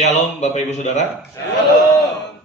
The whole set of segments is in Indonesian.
Shalom Bapak Ibu Saudara. Shalom.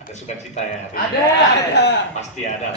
Ada sukacita ya hari ini? Ada. Pasti ada.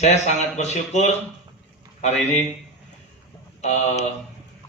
Saya sangat bersyukur hari ini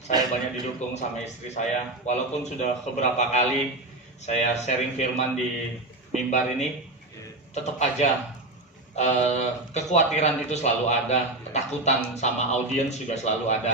saya banyak didukung sama istri saya. Walaupun sudah beberapa kali saya sharing firman di mimbar ini, tetap aja kekhawatiran itu selalu ada, ketakutan sama audiens juga selalu ada.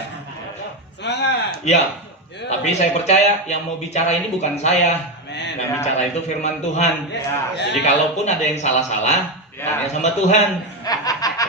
Semangat. Ya, tapi saya percaya yang mau bicara ini bukan saya. Yang bicara itu firman Tuhan. Jadi kalaupun ada yang salah-salah, tanya sama Tuhan.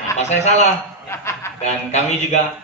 Kenapa saya salah? Dan kami juga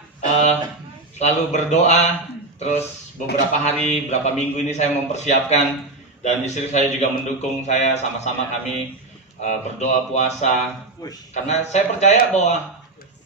selalu berdoa. Terus beberapa hari, beberapa minggu ini saya mempersiapkan, dan istri saya juga mendukung saya, sama-sama kami berdoa puasa. Karena saya percaya bahwa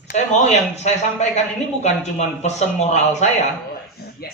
saya mau yang saya sampaikan ini bukan cuma pesan moral saya,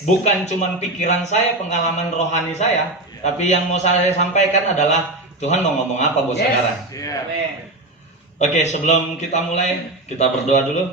bukan cuma pikiran saya, pengalaman rohani saya, tapi yang mau saya sampaikan adalah Tuhan mau ngomong apa buat saudara. Oke, sebelum kita mulai, kita berdoa dulu.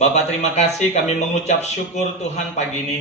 Bapak, terima kasih, kami mengucap syukur Tuhan pagi ini.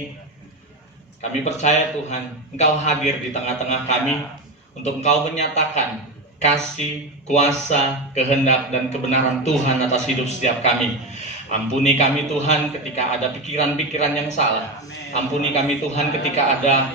Kami percaya Tuhan, Engkau hadir di tengah-tengah kami untuk Engkau menyatakan kasih, kuasa, kehendak, dan kebenaran Tuhan atas hidup setiap kami. Ampuni kami Tuhan ketika ada pikiran-pikiran yang salah. Ampuni kami Tuhan ketika ada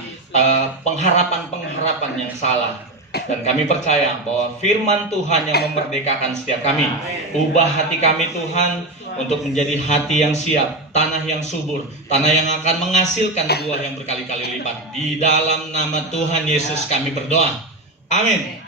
pengharapan-pengharapan yang salah. Dan kami percaya bahwa firman Tuhan yang memerdekakan setiap kami. Ubah hati kami Tuhan untuk menjadi hati yang siap, tanah yang subur, tanah yang akan menghasilkan buah yang berkali-kali lipat. Di dalam nama Tuhan Yesus kami berdoa. Amin.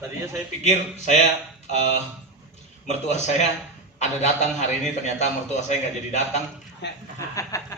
Tadinya saya pikir mertua saya ada datang hari ini, ternyata mertua saya nggak jadi datang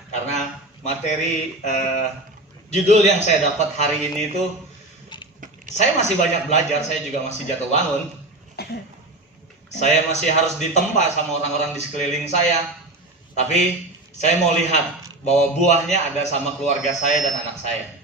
karena materi judul yang saya dapat hari ini itu, saya masih banyak belajar, saya juga masih jatuh bangun, saya masih harus ditempa sama orang-orang di sekeliling saya, tapi saya mau lihat bahwa buahnya ada sama keluarga saya dan anak saya.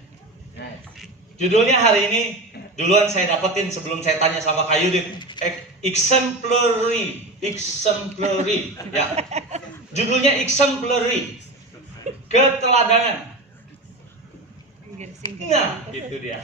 Judulnya hari ini, duluan saya dapetin sebelum saya tanya sama Kak Yudit, exemplary, ya. Judulnya exemplary, keteladanan. Nah, itu dia,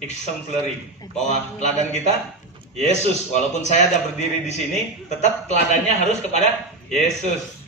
exemplary, bahwa teladan kita Yesus. Walaupun saya ada berdiri di sini, tetap teladannya harus kepada Yesus.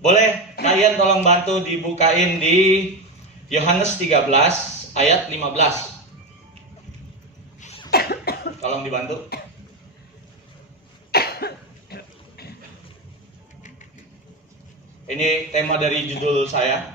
Boleh kalian tolong bantu dibukain di Yohanes 13 ayat 15. Tolong dibantu. Ini tema dari judul saya.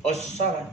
Oh, salah.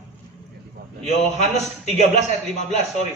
Yohanes 13 ayat 15. Sorry.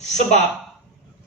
Sebab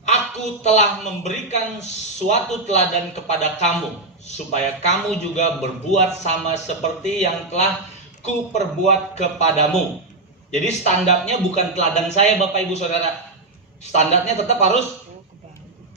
aku telah memberikan suatu teladan kepada kamu, supaya kamu juga berbuat sama seperti yang telah kuperbuat kepadamu. Jadi standarnya bukan teladan saya, Bapak Ibu Saudara. Standarnya tetap harus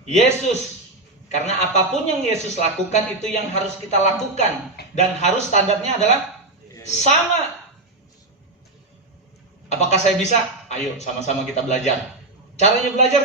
Yesus. Karena apapun yang Yesus lakukan itu yang harus kita lakukan. Dan harus standarnya adalah sama. Apakah saya bisa? Ayo sama-sama kita belajar. Caranya belajar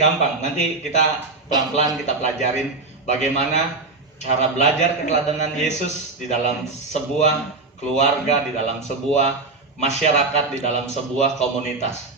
gampang. Nanti kita pelan-pelan kita pelajarin bagaimana cara belajar keteladanan Yesus di dalam sebuah keluarga, di dalam sebuah masyarakat, di dalam sebuah komunitas.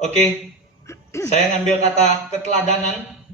Oke, saya ngambil kata keteladanan.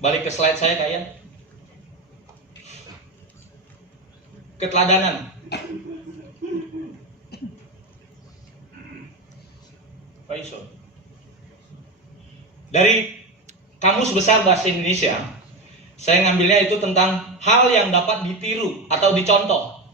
Balik ke slide saya kayaknya. Keteladanan. Dari Kamus Besar Bahasa Indonesia, saya ngambilnya itu tentang hal yang dapat ditiru atau dicontoh.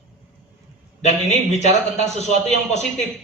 Dan ini bicara tentang sesuatu yang positif.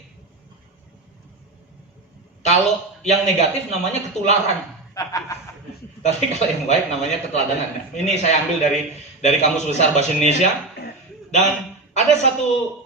Kalau yang negatif namanya ketularan. Tapi kalau yang baik namanya keteladanan. Ini saya ambil dari Kamus Besar Bahasa Indonesia. Dan ada satu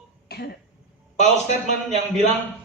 power statement yang bilang,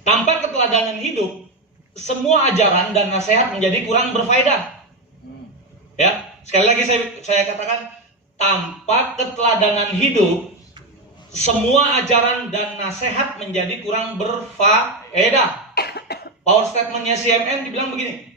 tanpa keteladanan hidup, semua ajaran dan nasihat menjadi kurang berfaedah. Ya, sekali lagi saya katakan, tanpa keteladanan hidup, semua ajaran dan nasihat menjadi kurang berfaedah. Power statementnya CMN dibilang begini.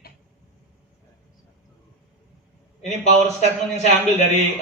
Ini power statement yang saya ambil dari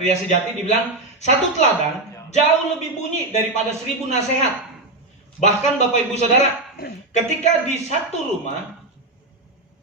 Pria Sejati, dibilang, satu teladan jauh lebih bunyi daripada 1000 nasihat. Bahkan Bapak Ibu Saudara, ketika di satu rumah,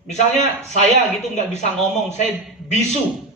misalnya saya gitu nggak bisa ngomong, saya bisu,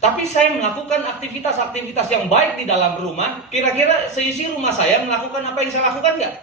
tapi saya melakukan aktivitas-aktivitas yang baik di dalam rumah, kira-kira seisi rumah saya melakukan apa yang saya lakukan nggak?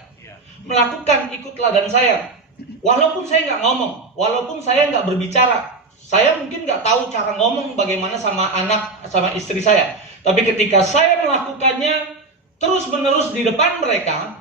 Melakukan, ikut teladan saya. Walaupun saya nggak ngomong, walaupun saya nggak berbicara, saya mungkin nggak tahu cara ngomong bagaimana sama anak, sama istri saya. Tapi ketika saya melakukannya terus-menerus di depan mereka,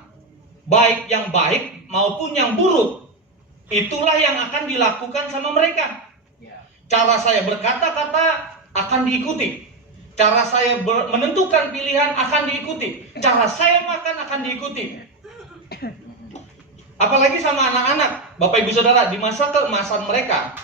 baik yang baik maupun yang buruk, itulah yang akan dilakukan sama mereka. Cara saya berkata-kata akan diikuti. Cara saya menentukan pilihan akan diikuti. Cara saya makan akan diikuti. Apalagi sama anak-anak, Bapak Ibu Saudara, di masa keemasan mereka,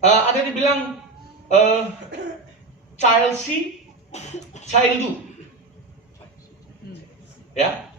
ada yang dibilang child see, child do. Ya,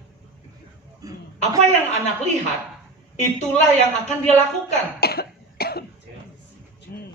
apa yang anak lihat, itulah yang akan dia lakukan.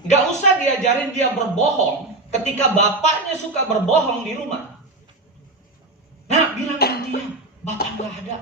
Gak usah diajarin dia berbohong ketika bapaknya suka berbohong di rumah. Nah, bilang nanti ya, bapak gak ada.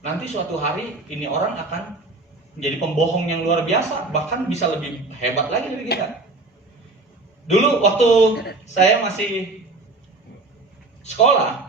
Nanti suatu hari ini orang akan menjadi pembohong yang luar biasa, bahkan bisa lebih hebat lagi dari kita. Dulu waktu saya masih sekolah,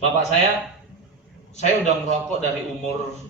bapak saya udah merokok dari umur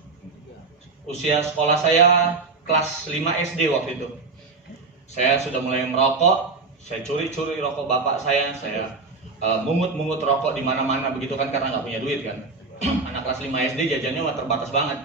usia sekolah saya kelas 5 SD waktu itu. Saya sudah mulai merokok, saya curi-curi rokok bapak saya mungut-mungut rokok di mana-mana begitu kan, karena nggak punya duit kan. Anak kelas 5 SD jajannya mah terbatas banget.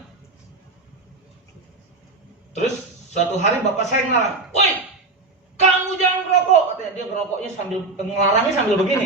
Terus suatu hari bapak saya ngelarang, "Woi, kamu jangan merokok." Katanya, dia ngerokoknya sambil ngelarangnya sambil begini.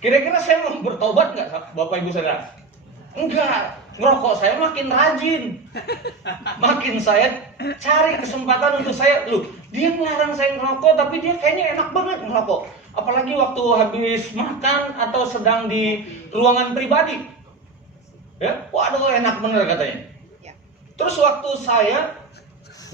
Kira-kira saya mau bertobat nggak, Bapak Ibu Saudara? Enggak, ngerokok saya makin rajin. Makin saya cari kesempatan untuk dia ngelarang saya ngerokok, tapi dia kayaknya enak banget ngerokok. Apalagi waktu habis makan atau sedang di ruangan pribadi. Ya, waduh enak bener katanya. Terus waktu saya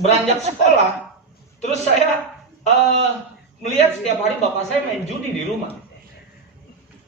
beranjak sekolah, terus saya melihat setiap hari bapak saya main judi di rumah.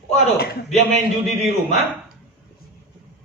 Waduh, dia main judi di rumah.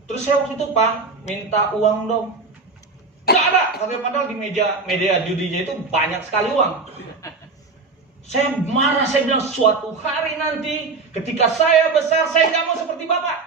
Terus saya waktu itu, "Pak, minta uang dong." Nggak ada, katanya, padahal di media judinya itu banyak sekali uang. Saya marah, saya bilang, suatu hari nanti ketika saya besar, saya nggak mau seperti bapak.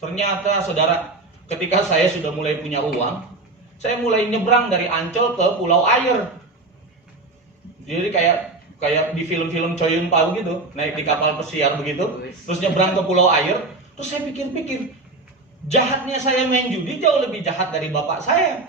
Ternyata saudara, ketika saya sudah mulai punya uang, saya mulai nyebrang dari Ancol ke Pulau Air. Jadi kayak di film-film Choi Yun Fat begitu, naik di kapal pesiar begitu, terus nyebrang ke Pulau Air. Terus saya pikir-pikir, jahatnya saya main judi jauh lebih jahat dari bapak saya.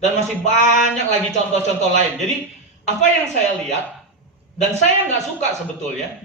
Dan masih banyak lagi contoh-contoh lain. Jadi apa yang saya lihat, dan saya nggak suka sebetulnya,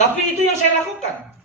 tapi itu yang saya lakukan.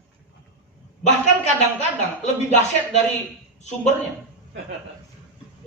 Bahkan kadang-kadang lebih dahsyat dari sumbernya.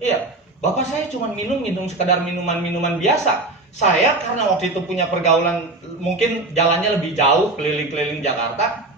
Iya, bapak saya cuma minum sekedar minuman-minuman biasa. Saya karena waktu itu punya pergaulan, mungkin jalannya lebih jauh, keliling-keliling Jakarta,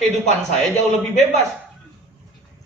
kehidupan saya jauh lebih bebas.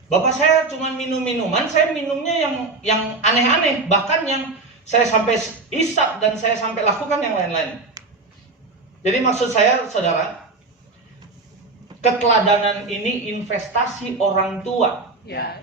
Bapak saya cuma minum minuman, saya minumnya yang aneh-aneh, bahkan yang saya sampai hisap dan saya sampai lakukan yang lain-lain. Jadi maksud saya, saudara, keteladanan ini investasi orang tua.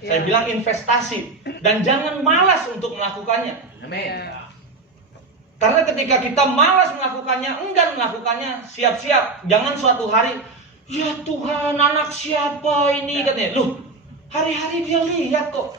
Saya bilang investasi, dan jangan malas untuk melakukannya. Amin. Karena ketika kita malas melakukannya, enggan melakukannya, siap-siap. Jangan suatu hari, "Ya Tuhan, anak siapa ini?" katanya. Loh, hari-hari dia lihat kok.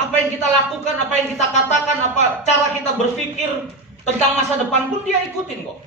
Apa yang kita lakukan, apa yang kita katakan, apa cara kita berpikir tentang masa depan pun dia ikutin kok.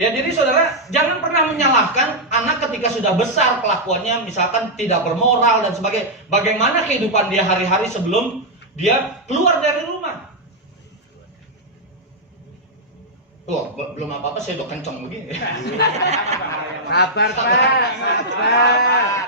Ya, jadi saudara, jangan pernah menyalahkan anak ketika sudah besar kelakuannya, misalkan tidak bermoral dan sebagainya. Bagaimana kehidupan dia hari-hari sebelum dia keluar dari rumah. Oh, belum apa-apa saya udah kenceng begini. Sabar, Pak. Sabar.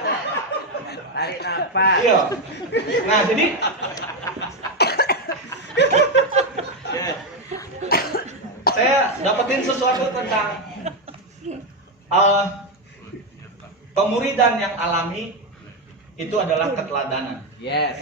Tarik nafas. Iya. Nah, jadi saya dapetin sesuatu tentang pemuridan yang alami itu adalah keteladanan. Yes.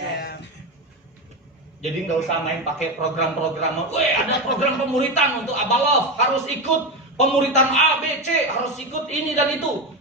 Jadi nggak usah main pakai program-program. Weh, ada program pemuritan untuk Abalov, harus ikut pemuritan A, B, C, harus ikut ini dan itu.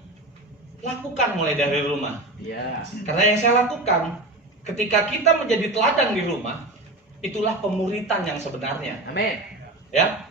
Lakukan mulai dari rumah. Ya. Karena yang saya lakukan, ketika kita menjadi teladan di rumah, itulah pemuritan yang sebenarnya. Amin. Ya.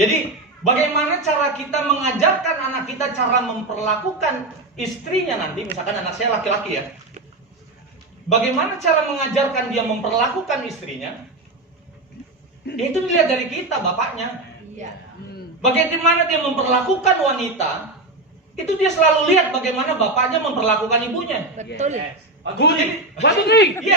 Jadi bagaimana cara kita mengajarkan anak kita cara memperlakukan istrinya nanti, misalkan anak saya laki-laki ya. Bagaimana cara mengajarkan dia memperlakukan istrinya? Ya itu dilihat dari kita, bapaknya. Iya. Bagaimana dia memperlakukan wanita, itu dia selalu lihat bagaimana bapaknya memperlakukan ibunya. Betul. Yes.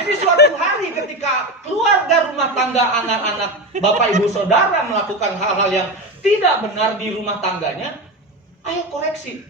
Jadi suatu hari ketika keluarga rumah tangga anak-anak bapak ibu saudara melakukan hal-hal yang tidak benar di rumah tangganya, ayo koreksi.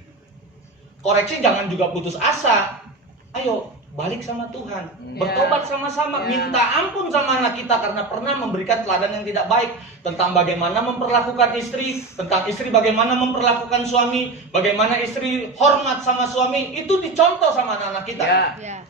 Koreksi, jangan juga putus asa. Ayo balik sama Tuhan, bertobat sama-sama, minta ampun sama anak kita karena pernah memberikan teladan yang tidak baik tentang bagaimana memperlakukan istri, tentang istri bagaimana memperlakukan suami, bagaimana istri hormat sama suami, itu dicontoh sama anak-anak kita. Ya.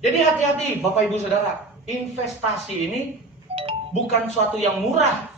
Jadi hati-hati Bapak Ibu Saudara, investasi ini bukan suatu yang murah,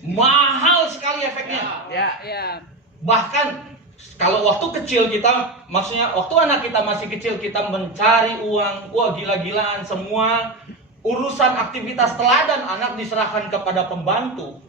mahal sekali efeknya. Ya. Bahkan kalau waktu kecil kita, maksudnya waktu anak kita masih kecil, kita mencari uang, wah gila-gilaan semua urusan aktivitas teladan anak diserahkan kepada pembantu.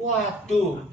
Waduh,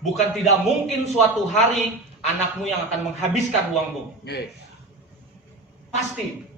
bukan tidak mungkin suatu hari anakmu yang akan menghabiskan uangmu. Pasti.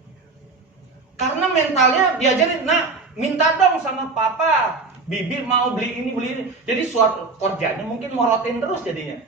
Karena mentalnya diajarin, nah minta dong sama papa, bibi mau beli ini beli ini. Jadi suatu kerjanya mungkin morotin terus jadinya.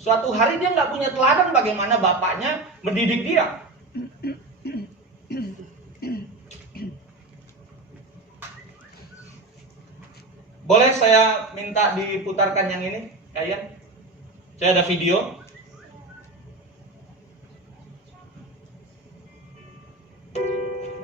Suatu hari dia nggak punya teladan bagaimana bapaknya mendidik dia. Boleh saya minta diputarkan yang ini, kalian? Saya ada video.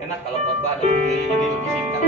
Enak kalau khotbah ada videonya jadi lebih singkat.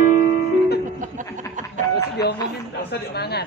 Gak usah diomongin, gak usah semangat.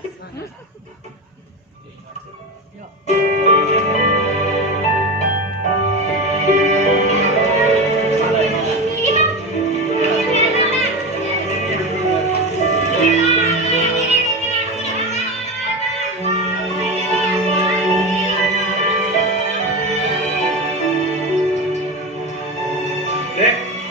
Dek,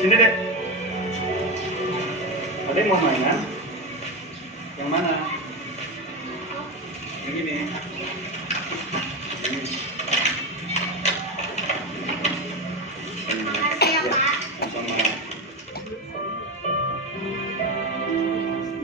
sini dek. Ada yang mau mainan? Yang mana? Yang ini.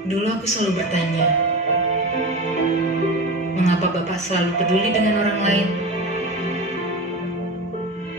Dulu aku selalu bertanya, mengapa Bapak selalu peduli dengan orang lain?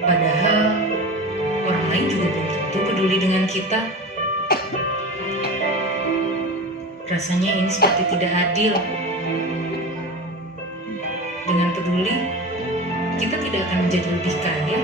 Padahal orang lain juga belum tentu peduli dengan kita. Rasanya ini seperti tidak adil. Dengan peduli, kita tidak akan menjadi lebih kaya.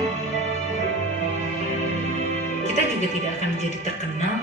Kita juga tidak akan menjadi terkenal.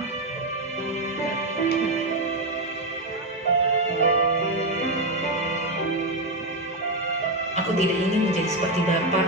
Aku tidak ingin menjadi seperti Bapak.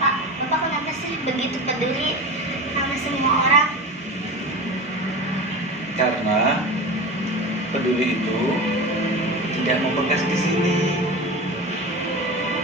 Pak, Bapak kenapa sih begitu peduli sama semua orang? Karena peduli itu tidak membekas di sini,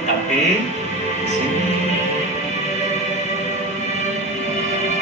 tapi di sini.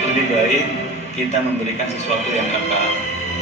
Lebih baik kita memberikan sesuatu yang kekal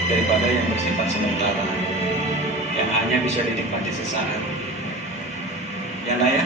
daripada yang bersifat sementara, yang hanya bisa dinikmati sesaat. Ya, Nak ya?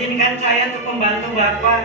izinkan saya untuk membantu Bapak.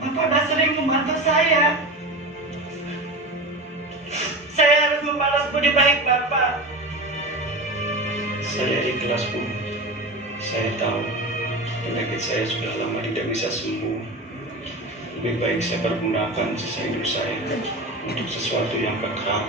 Bapak sudah sering membantu saya. Saya harus membalas budi baik Bapak. Saya ikhlas, Bu. Saya tahu penyakit saya sudah lama tidak bisa sembuh. Lebih baik saya pergunakan sisa hidup saya untuk sesuatu yang kekal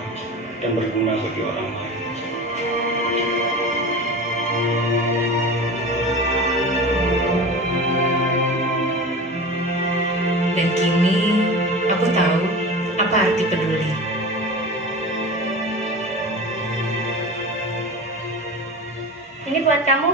dan berguna bagi orang lain. Dan kini aku tahu apa arti peduli. Ini buat kamu.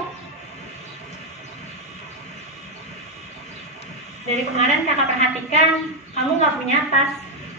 Dari kemarin kakak perhatikan, kamu nggak punya tas.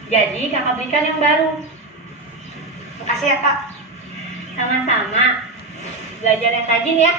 Jadi kakak berikan yang baru. Makasih ya kak. Sama-sama. Belajar yang rajin ya.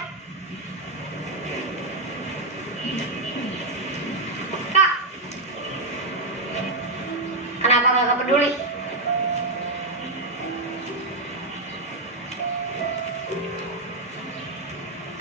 Kak, kenapa kakak peduli?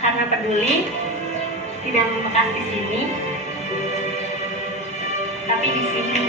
Karena peduli, tidak membekas di sini, tapi di sini.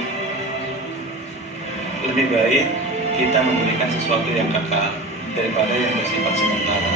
Lebih baik kita memberikan sesuatu yang kekal daripada yang bersifat sementara,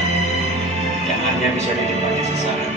yang hanya bisa dinikmati sesaat.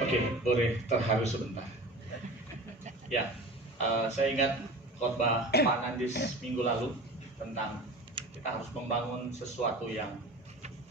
Oke, boleh terharu sebentar. Ya, saya ingat khotbah Pak Nandis minggu lalu tentang kita harus membangun sesuatu yang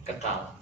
kekal,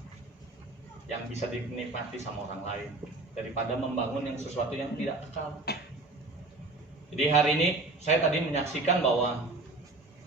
yang bisa dinikmati sama orang lain, daripada membangun yang sesuatu yang tidak kekal. Jadi hari ini saya tadi menyaksikan bahwa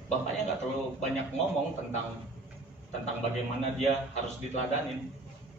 bapaknya nggak terlalu banyak ngomong tentang bagaimana dia harus diteladanin,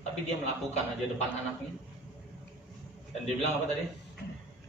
tapi dia melakukan aja depan anaknya. Dan dia bilang apa tadi?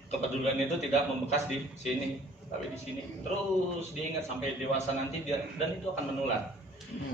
Kepedulian itu tidak membekas di sini, tapi di sini. Terus diingat sampai dewasa nanti dan itu akan menular.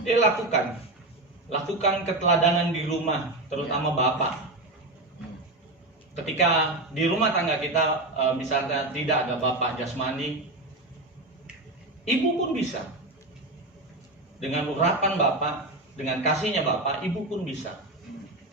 Dia lakukan keteladanan di rumah, terutama bapak. Ketika di rumah tangga kita misalnya tidak ada bapak jasmani, ibu pun bisa. Dengan urapan bapak, dengan kasihnya bapak, ibu pun bisa.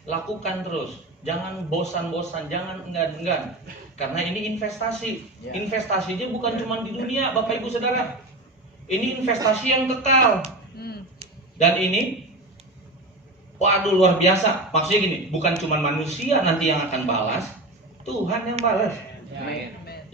Lakukan terus. Jangan bosan-bosan, jangan enggan-enggan. Karena ini investasi. Investasinya bukan cuma di dunia, Bapak Ibu Saudara. Ini investasi yang kekal. Dan ini, waduh luar biasa. Maksudnya gini, bukan cuma manusia nanti yang akan balas, Tuhan yang balas.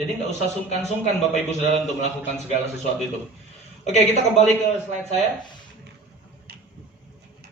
Jadi nggak usah sungkan-sungkan Bapak Ibu Saudara untuk melakukan segala sesuatu itu. Oke, kita kembali ke slide saya.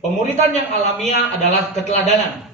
Pemuritan yang alamiah adalah keteladanan.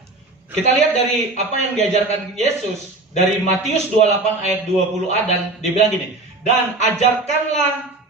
Kita lihat dari apa yang diajarkan Yesus dari Matius 28 ayat 20a, dan dibilang gini, dan ajarkanlah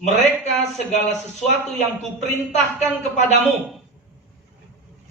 mereka segala sesuatu yang kuperintahkan kepadamu.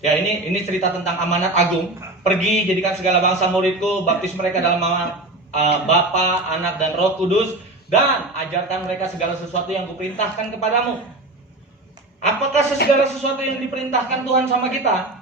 Ya, ini cerita tentang amanat agung. Pergi jadikan segala bangsa muridku, baptis mereka dalam nama Bapa, Anak dan Roh Kudus, dan ajarkan mereka segala sesuatu yang kuperintahkan kepadamu. Apakah segala sesuatu yang diperintahkan Tuhan sama kita?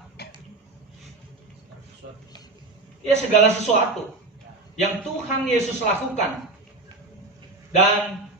Ya, segala sesuatu yang Tuhan Yesus lakukan. Dan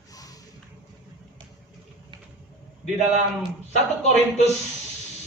di dalam 1 Korintus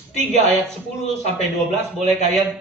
3 ayat 10 sampai 12, boleh kalian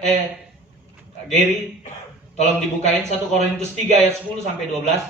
Gary tolong dibukain 1 Korintus 3 ayat 10 sampai 12.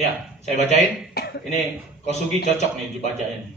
Ya, saya bacain. Ini Kosugi cocok nih dibacain.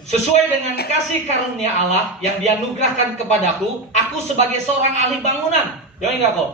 Sesuai dengan kasih karunia Allah yang dianugerahkan kepadaku, aku sebagai seorang ahli bangunan, jangan enggak kok,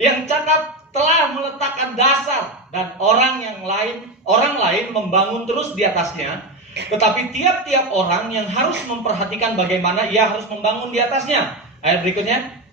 yang cakap telah meletakkan dasar, dan orang lain membangun terus di atasnya. Tetapi tiap-tiap orang yang harus memperhatikan bagaimana ia harus membangun di atasnya. Ayat berikutnya.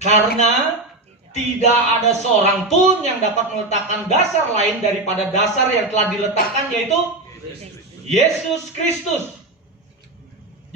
Karena tidak ada seorang pun yang dapat meletakkan dasar lain daripada dasar yang telah diletakkan, yaitu Yesus Kristus.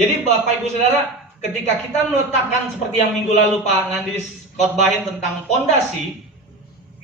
Jadi Bapak Ibu Saudara, ketika kita meletakkan seperti yang minggu lalu Pak Nandis khotbahin tentang pondasi,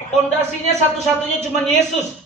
pondasinya satu-satunya cuma Yesus.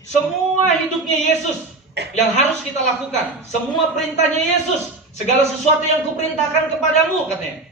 Semua hidupnya Yesus. yang harus kita lakukan. Semua perintahnya Yesus. Segala sesuatu yang kuperintahkan kepadamu, katanya.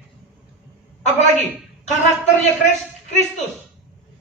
Apalagi? Karakternya Kristus.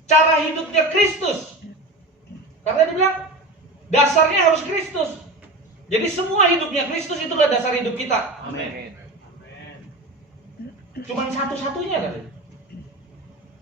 Cara hidupnya Kristus. Karena dia bilang, dasarnya harus Kristus. Jadi semua hidupnya Kristus itulah dasar hidup kita. Amin. Cuman satu-satunya katanya.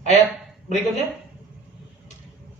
Ayat berikutnya.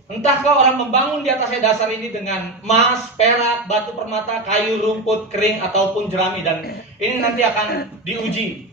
Entahkah orang membangun di atasnya dasar ini dengan emas, perak, batu permata, kayu, rumput, kering, ataupun jerami. Dan ini nanti akan diuji.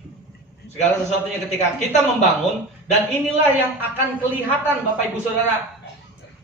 Segala sesuatunya ketika kita membangun. Dan inilah yang akan kelihatan Bapak Ibu Saudara.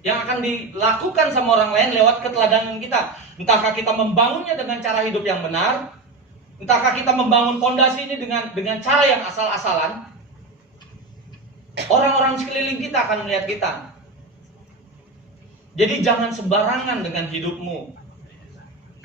Yang akan dilakukan sama orang lain lewat keteladanan kita. Entahkah kita membangunnya dengan cara hidup yang benar. Entahkah kita membangun fondasi ini dengan cara yang asal-asalan. Orang-orang sekeliling kita akan melihat kita. Jadi jangan sembarangan dengan hidupmu.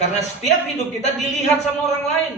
Karena setiap hidup kita dilihat sama orang lain.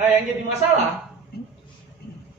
Nah, yang jadi masalah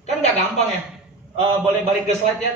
kan gak gampang ya. Boleh balik ke slide ya.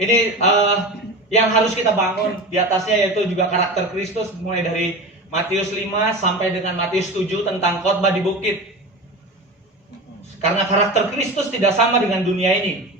Ini yang harus kita bangun di atasnya, yaitu juga karakter Kristus, mulai dari Matius 5 sampai dengan Matius 7 tentang khotbah di bukit. Karena karakter Kristus tidak sama dengan dunia ini.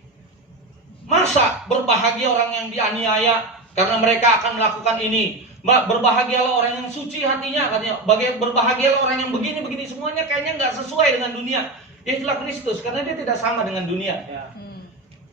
Masa berbahagia orang yang dianiaya karena mereka akan melakukan ini. Berbahagialah orang yang suci hatinya, katanya. Berbahagialah orang yang begini-begini, semuanya kayaknya nggak sesuai dengan dunia. Itulah Kristus, karena dia tidak sama dengan dunia.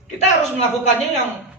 Kita harus melakukannya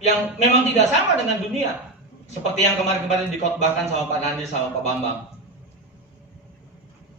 yang memang tidak sama dengan dunia. Seperti yang kemarin-kemarin dikhotbahkan sama Pak Nandi sama Pak Bambang.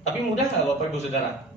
Tapi mudah nggak Bapak Ibu Saudara?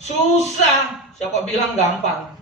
Susah. Siapa bilang gampang?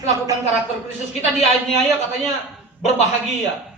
Melakukan karakter Kristus. Kita dianiaya katanya berbahagia.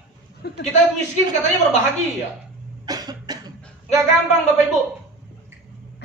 Kita miskin katanya berbahagia. Nggak gampang Bapak Ibu.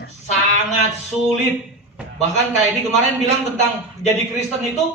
Sangat sulit. Bahkan kayak di kemarin bilang tentang jadi Kristen itu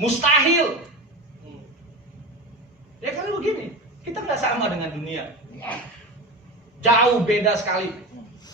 mustahil. Ya karena begini, kita nggak sama dengan dunia. Jauh beda sekali.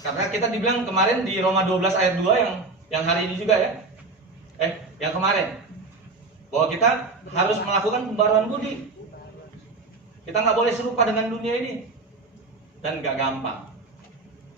Karena kita dibilang kemarin di Roma 12 ayat 2 yang hari ini juga ya. Yang kemarin. Bahwa kita harus melakukan pembaruan budi. Kita nggak boleh serupa dengan dunia ini. Dan nggak gampang.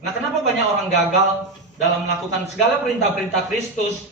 Nah, kenapa banyak orang gagal dalam melakukan segala perintah-perintah Kristus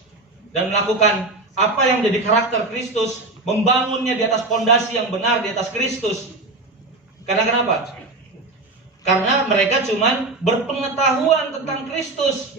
dan melakukan apa yang jadi karakter Kristus, membangunnya di atas fondasi yang benar di atas Kristus? Karena kenapa? Karena mereka cuma berpengetahuan tentang Kristus.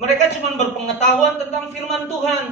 Mereka cuma berpengetahuan tentang firman Tuhan.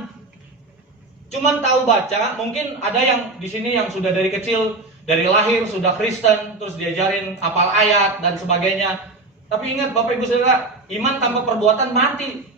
Cuma tahu baca. Mungkin ada yang di sini yang sudah dari kecil, dari lahir sudah Kristen, terus diajarin hafal ayat dan sebagainya. Tapi ingat Bapak Ibu Saudara, iman tanpa perbuatan mati.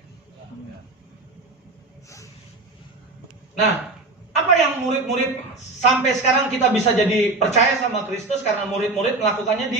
Nah, apa yang murid-murid sampai sekarang kita bisa jadi percaya sama Kristus karena murid-murid melakukannya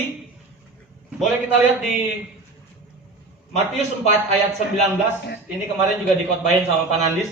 boleh kita lihat di Matius 4 ayat 19. Ini kemarin juga dikhotbahin sama Pak Nandis.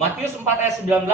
Matius 4 ayat 19.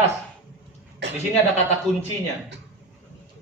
Di sini ada kata kuncinya.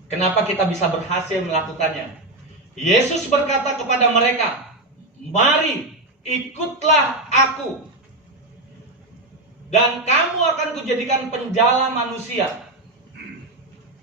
Kenapa kita bisa berhasil melakukannya? Yesus berkata kepada mereka, "Mari, ikutlah aku. Dan kamu akan kujadikan penjala manusia."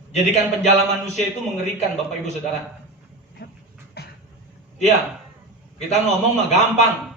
Jadikan penjala manusia itu mengerikan Bapak Ibu Saudara. Iya, kita ngomong mah gampang.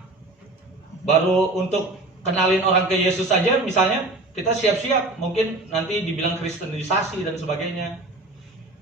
Baru untuk kenalin orang ke Yesus saja misalnya, kita siap-siap. Mungkin nanti dibilang kristenisasi dan sebagainya.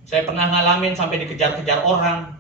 Saya pernah ngalamin sampai dikejar-kejar orang.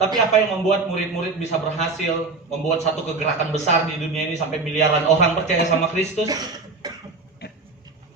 Tapi apa yang membuat murid-murid bisa berhasil membuat satu kegerakan besar di dunia ini sampai miliaran orang percaya sama Kristus?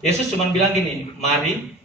Yesus cuma bilang gini, "Mari,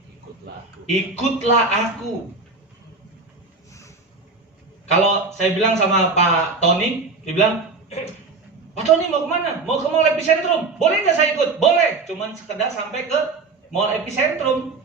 ikutlah aku." Kalau saya bilang sama Pak Tony, dia bilang, "Pak Tony mau kemana? Mau ke Mall Epicentrum. Boleh nggak saya ikut?" Boleh, cuma sekedar sampai ke Mall Epicentrum.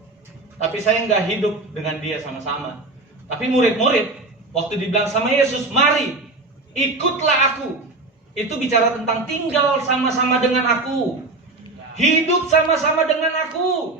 Tapi saya nggak hidup dengan dia sama-sama. Tapi murid-murid waktu dibilang sama Yesus, "Mari, ikutlah aku." Itu bicara tentang tinggal sama-sama dengan aku. Hidup sama-sama dengan aku.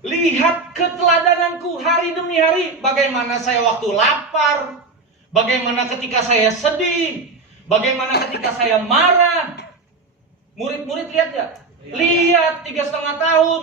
Lihat keteladananku hari demi hari. Bagaimana saya waktu lapar. Bagaimana ketika saya sedih? Bagaimana ketika saya marah? Murid-murid lihat gak? Lihat 3,5 tahun.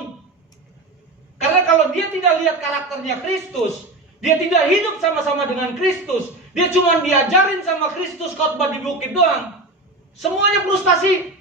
Karena kalau dia tidak lihat karakternya Kristus, dia tidak hidup sama-sama dengan Kristus, dia cuma diajarin sama Kristus khotbah di bukit doang, semuanya frustasi.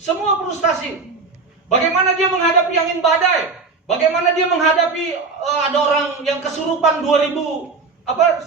Semua frustasi. Bagaimana dia menghadapi angin badai? Bagaimana dia menghadapi ada orang yang kesurupan 2000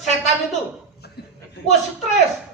setan itu? Wah, stres.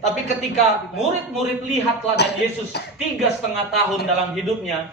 Tapi ketika murid-murid lihat teladan Yesus 3,5 tahun dalam hidupnya,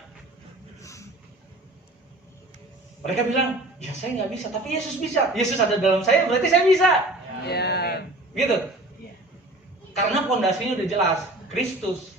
mereka bilang, ya saya nggak bisa, tapi Yesus bisa. Yesus ada dalam saya, berarti saya bisa. Ya. Gitu. Karena fondasinya udah jelas, Kristus.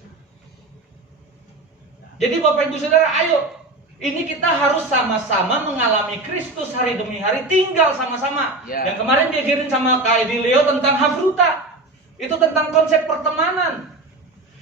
Jadi Bapak Ibu Saudara, ayo, ini kita harus sama-sama mengalami Kristus hari demi hari, tinggal sama-sama. Yang kemarin diajarin sama Kak Edilio tentang Hafruta. Itu tentang konsep pertemanan.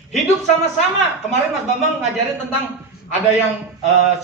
Hidup sama-sama. Kemarin Mas Bambang ngajarin tentang ada yang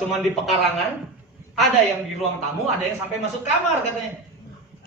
cuman di pekarangan, ada yang di ruang tamu, ada yang sampai masuk kamar katanya.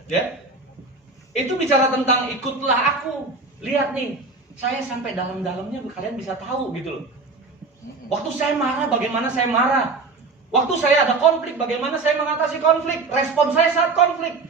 Ya. Itu bicara tentang ikutlah aku. Lihat nih, saya sampai dalam-dalamnya kalian bisa tahu gitu loh. Waktu saya marah, bagaimana saya marah. Waktu saya ada konflik, bagaimana saya mengatasi konflik. Respon saya saat konflik.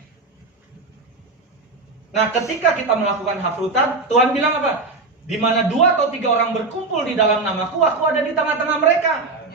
Nah, ketika kita melakukan Hafruta, Tuhan bilang apa? Di mana 2 atau 3 orang berkumpul di dalam namaku, aku ada di tengah-tengah mereka.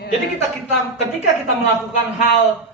Jadi ketika kita melakukan hal,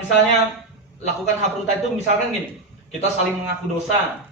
misalnya lakukan Hafruta itu misalkan gini, kita saling mengaku dosa,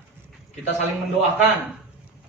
kita saling mendoakan,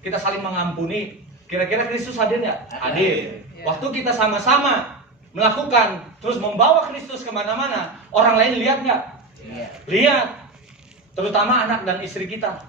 kita saling mengampuni. Kira-kira Kristus hadir nggak? Hadir. Waktu kita sama-sama melakukan, terus membawa Kristus kemana-mana, orang lain lihat nggak? Lihat. Terutama anak dan istri kita.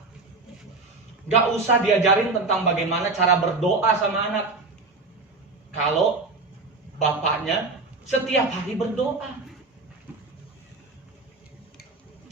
Gak usah diajarin tentang bagaimana cara berdoa sama anak. Kalau bapaknya setiap hari berdoa.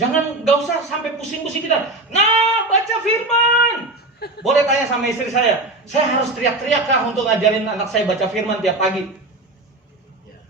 Gak usah sampai pusing-pusing kita. Nah, baca firman. Boleh tanya sama istri saya harus teriak-teriak kah untuk ngajarin anak saya baca firman tiap pagi?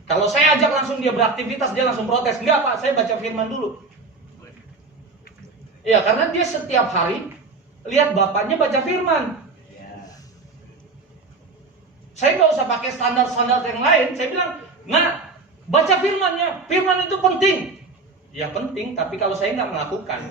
Kalau saya ajak langsung dia beraktivitas, dia langsung protes. Enggak Pak, saya baca firman dulu. Ya, karena dia setiap hari lihat bapaknya baca firman. Saya nggak usah pakai standar-standar yang lain. Saya bilang, nah, baca firmannya. Firman itu penting. Ya penting, tapi kalau saya nggak melakukan,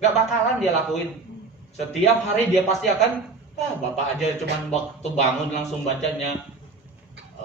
nggak bakalan dia lakuin. Setiap hari dia pasti akan, bapak aja cuman waktu bangun langsung bacanya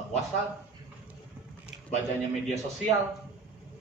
WhatsApp, bacanya media sosial.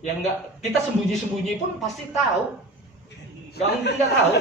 Yang nggak, kita sembunyi-sembunyi pun pasti tahu. Gak mungkin gak tahu.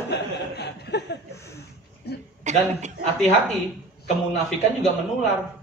Dan hati-hati, kemunafikan juga menular.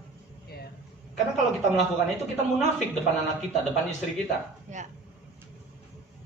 Karena kalau kita melakukan itu, kita munafik depan anak kita, depan istri kita.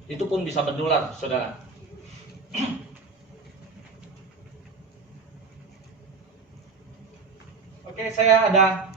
Itu pun bisa menular, saudara. Oke, saya ada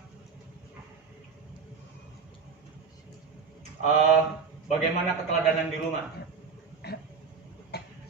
bagaimana keteladanan di rumah.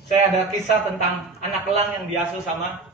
Saya ada kisah tentang anak elang yang diasuh sama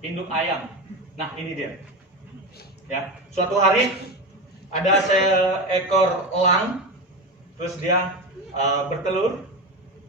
induk ayam. Nah, ini dia. Ya, suatu hari ada seekor elang, terus dia bertelur,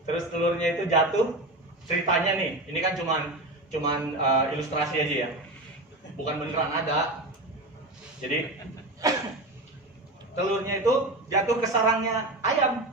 terus telurnya itu jatuh. Ceritanya nih, ini kan cuman ilustrasi aja ya, bukan beneran ada. Jadi telurnya itu jatuh ke sarangnya ayam,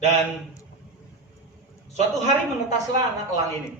dan suatu hari menetaslah anak elang ini.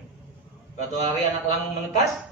Suatu hari anak elang menetas,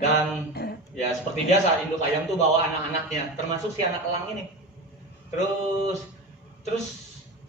dan ya seperti biasa induk ayam tuh bawa anak-anaknya, termasuk si anak elang ini. Terus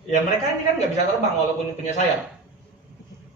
ya mereka ini kan nggak bisa terbang walaupun punya sayap.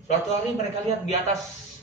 Suatu hari mereka lihat di atas,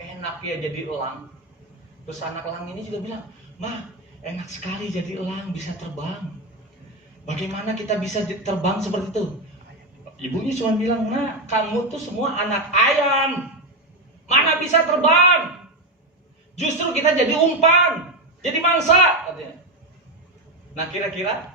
enak ya jadi elang. Terus anak elang ini juga bilang, "Ma, enak sekali jadi elang, bisa terbang. Bagaimana kita bisa terbang seperti itu?" Ibunya cuma bilang, "Nah, kamu tuh semua anak ayam. Mana bisa terbang? Justru kita jadi umpan, jadi mangsa," katanya. Nah, kira-kira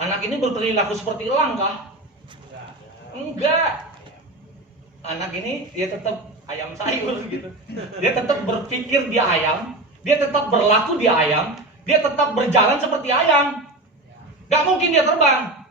anak ini berperilaku seperti elang kah? Enggak. Anak ini dia tetap ayam sayur gitu. Dia tetap berpikir dia ayam, dia tetap berlaku dia ayam, dia tetap berjalan seperti ayam. Gak mungkin dia terbang.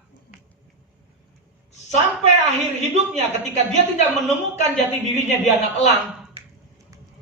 Sampai akhir hidupnya ketika dia tidak menemukan jati dirinya di anak elang,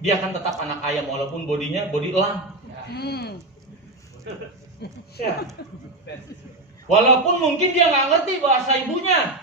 dia akan tetap anak ayam walaupun bodinya bodi elang. Ya. Walaupun mungkin dia nggak ngerti bahasa ibunya.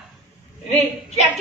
Ini kiap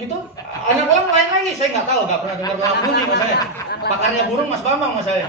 gitu. Anak elang lain lagi, saya nggak tahu, nggak pernah dengar elang bunyi mas saya. Pakarnya burung Mas Bambang mas saya.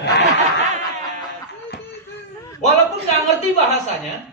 Walaupun nggak ngerti bahasanya,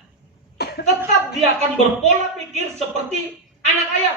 tetap dia akan berpola pikir seperti anak ayam.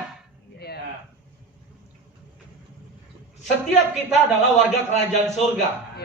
Setiap kita adalah warga kerajaan surga.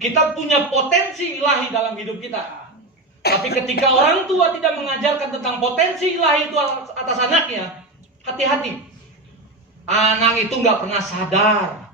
Kita punya potensi ilahi dalam hidup kita. Tapi ketika orang tua tidak mengajarkan tentang potensi ilahi itu atas anaknya, hati-hati. Anak itu nggak pernah sadar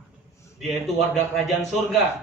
dia itu warga kerajaan surga.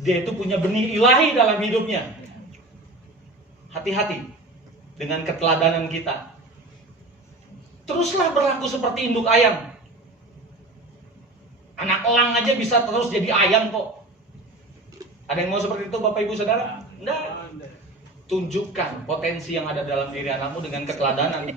Dia itu punya benih ilahi dalam hidupnya. Hati-hati dengan keteladanan kita. Teruslah berlaku seperti induk ayam. Anak elang aja bisa terus jadi ayam kok. Ada yang mau seperti itu Bapak Ibu Saudara? Enggak. Tunjukkan potensi yang ada dalam diri anakmu dengan keteladanan.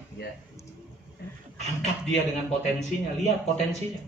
Angkat dia dengan potensinya, lihat potensinya.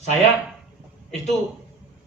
Saya itu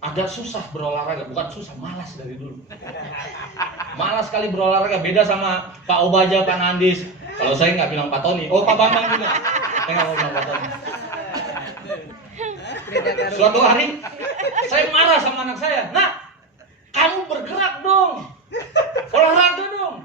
agak susah berolahraga, bukan susah, malas dari dulu. Malas sekali berolahraga, beda sama Pak Obaja, Pak Nandis. Kalau saya nggak bilang Pak Tony, oh Pak Bambang juga. Saya nggak mau bilang Pak Tony. Suatu hari saya marah sama anak saya, "Nak, kamu bergerak dong, olahraga dong."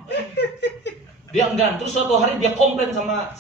Dia enggan. Terus suatu hari dia komplain sama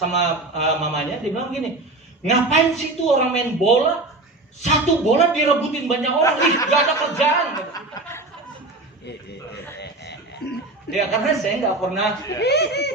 mamanya, dia bilang gini, "Ngapain sih tuh orang main bola? Satu bola direbutin banyak orang, gak ada kerjaan." Ya karena saya nggak pernah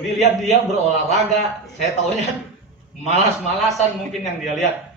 dilihat dia berolahraga, saya taunya malas-malasan mungkin yang dia lihat.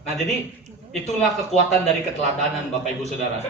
Nah jadi itulah kekuatan dari keteladanan Bapak Ibu Saudara.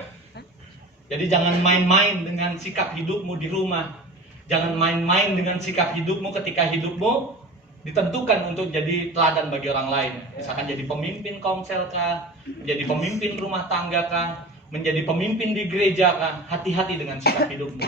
Jadi jangan main-main dengan sikap hidupmu di rumah. Jangan main-main dengan sikap hidupmu ketika hidupmu ditentukan untuk jadi teladan bagi orang lain. Misalkan jadi pemimpin komsel kah, menjadi pemimpin rumah tangga kah, menjadi pemimpin di gereja kah, hati-hati dengan sikap hidupmu.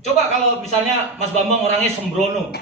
Coba kalau misalnya Mas Bambang orangnya sembrono,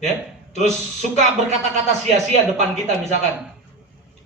ya, terus suka berkata-kata sia-sia depan kita misalkan.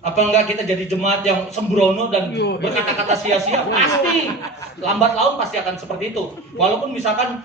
Apa enggak kita jadi jemaat yang sembrono dan berkata-kata sia-sia? Pasti lambat laun pasti akan seperti itu. Walaupun misalkan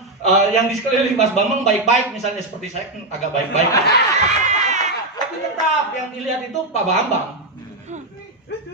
yang di sekeliling Mas Bambang baik-baik, misalnya seperti saya agak baik-baik. Tapi tetap yang dilihat itu Pak Bambang.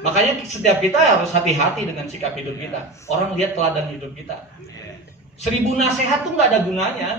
Makanya setiap kita harus hati-hati dengan sikap hidup kita. Orang lihat teladan hidup kita. 1000 nasihat tuh nggak ada gunanya.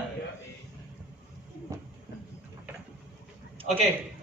Oke.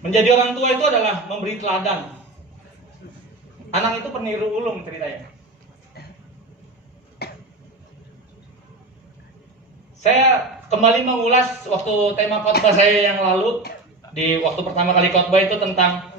Menjadi orang tua itu adalah memberi teladan. Anak itu peniru ulung ceritanya. Saya kembali mengulas waktu tema khotbah saya yang lalu, di waktu pertama kali khotbah itu tentang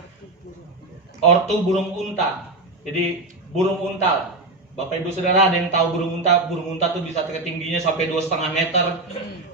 ortu burung unta. Jadi burung unta. Bapak Ibu Saudara ada yang tahu burung unta? Burung unta tuh bisa ketingginya sampai 2,5 meter.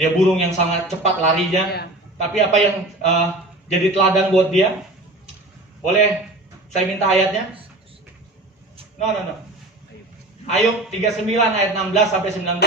Dia burung yang sangat cepat larinya. Tapi apa yang jadi teladan buat dia? Boleh saya minta ayatnya? No. Ayub 39 ayat 16 sampai 19.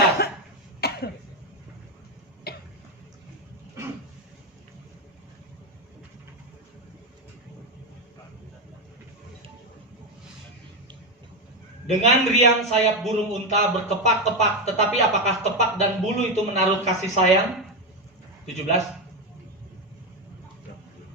Dengan riang sayap burung unta berkepak-kepak, tetapi apakah kepak dan bulu itu menaruh kasih sayang? 17.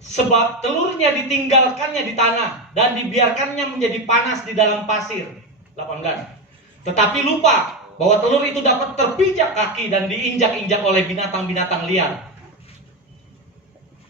Sebab telurnya ditinggalkannya di tanah dan dibiarkannya menjadi panas di dalam pasir. 18. Tetapi lupa bahwa telur itu dapat terpijak kaki dan diinjak-injak oleh binatang-binatang liar.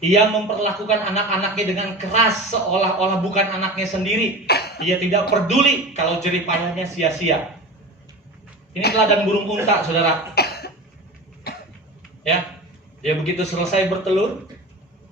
Ia memperlakukan anak-anaknya dengan keras seolah-olah bukan anaknya sendiri. Ia tidak peduli kalau jerih payahnya sia-sia. Ini teladan burung unta, saudara. Ya, dia begitu selesai bertelur,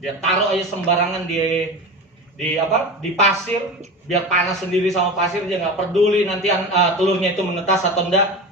dia taruh aja sembarangan di pasir, biar panas sendiri sama pasir. Dia nggak peduli nanti telurnya itu menetas atau enggak.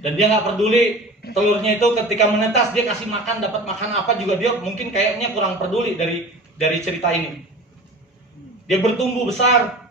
Dan dia nggak peduli telurnya itu ketika menetas dia kasih makan, dapat makan apa juga dia mungkin kayaknya kurang peduli dari cerita ini. Dia bertumbuh besar.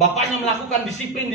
Bapaknya melakukan disiplin.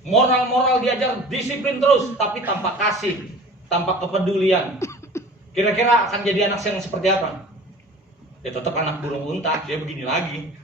Moral-moral diajar, disiplin terus, tapi tanpa kasih, tanpa kepedulian. Kira-kira akan jadi anak yang seperti apa? Ya tetap anak burung unta, dia begini lagi.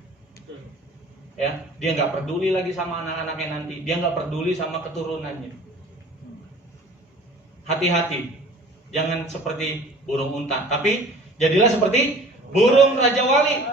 Ya, dia nggak peduli lagi sama anak-anaknya nanti, dia nggak peduli sama keturunannya. Hati-hati, jangan seperti burung unta, tapi jadilah seperti burung Raja Wali.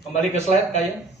Kembali ke slide kayak.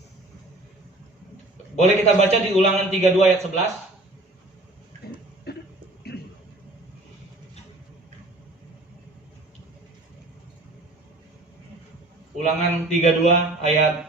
Boleh kita baca di Ulangan 32 ayat 11. Ulangan 32 ayat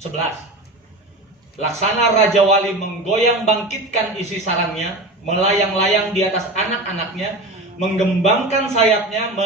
11. Laksana Raja Wali menggoyang bangkitkan isi sarangnya, melayang-layang di atas anak-anaknya, menggembangkan sayapnya,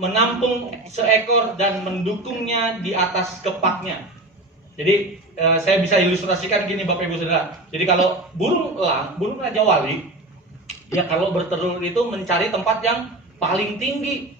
menampung seekor dan mendukungnya di atas kepaknya. Jadi saya bisa ilustrasikan gini Bapak Ibu Saudara. Jadi kalau burung elang, burung Raja Wali, ya kalau bertelur itu mencari tempat yang paling tinggi.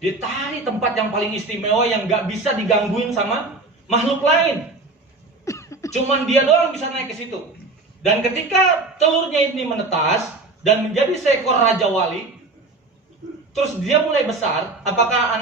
Dia cari tempat yang paling istimewa yang gak bisa digangguin sama makhluk lain. Cuman dia doang bisa naik ke situ. Dan ketika telurnya ini menetas dan menjadi seekor Raja Wali, terus dia mulai besar, apakah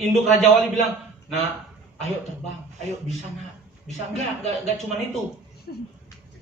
induk Raja Wali bilang, "Nah, ayo terbang, ayo bisa nak." Bisa enggak cuman itu.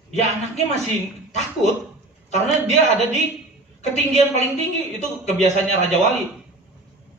Ya anaknya masih takut karena dia ada di ketinggian paling tinggi. Itu kebiasaannya Raja Wali.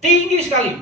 Tinggi sekali.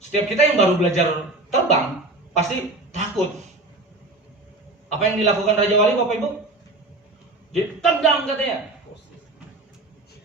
Setiap kita yang baru belajar terbang pasti takut. Apa yang dilakukan Raja Wali Bapak Ibu? Ditendang katanya.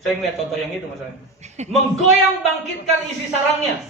Saya melihat contoh yang itu masalahnya. Menggoyang bangkitkan isi sarangnya.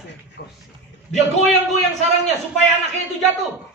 Dia goyang-goyang sarangnya supaya anaknya itu jatuh.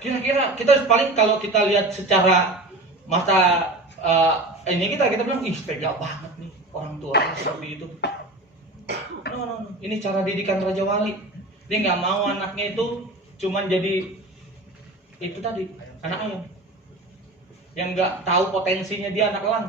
Kira-kira kita paling kalau kita lihat secara mata ini kita bilang, ih tega banget nih orang tua seperti itu. No. Ini cara didikan Raja Wali. Dia nggak mau anaknya itu cuman jadi itu tadi anak ayam yang nggak tahu potensinya dia anak elang.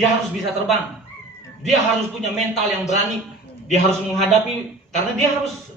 Dia harus bisa terbang. Dia harus punya mental yang berani. Dia harus menghadapi karena dia harus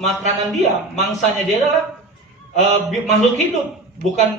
makanan dia, mangsanya dia adalah makhluk hidup,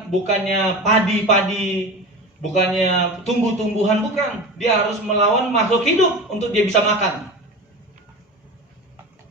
bukannya padi-padi, bukannya tumbuh-tumbuhan, bukan. Dia harus melawan makhluk hidup untuk dia bisa makan.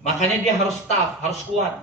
Makanya dia harus tough, harus kuat,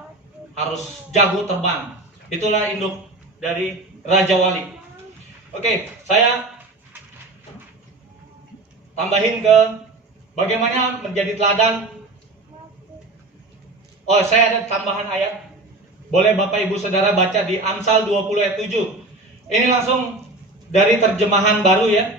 harus jago terbang. Itulah induk dari Raja Wali. Oke, saya tambahin ke bagaimana menjadi teladan. Oh, saya ada tambahan ayat. Boleh Bapak Ibu Saudara baca di Amsal 20 ayat 7. Ini langsung dari terjemahan baru ya.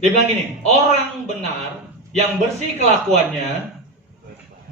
Dia bilang gini, orang benar yang bersih kelakuannya,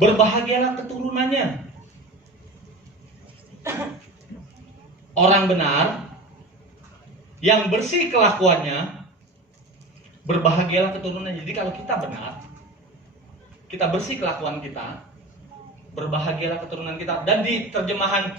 berbahagialah keturunannya. Orang benar yang bersih kelakuannya, berbahagialah keturunannya. Jadi kalau kita benar, kita bersih kelakuan kita, berbahagialah keturunan kita. Dan di terjemahan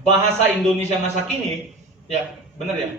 bahasa Indonesia masa kini, ya benar ya,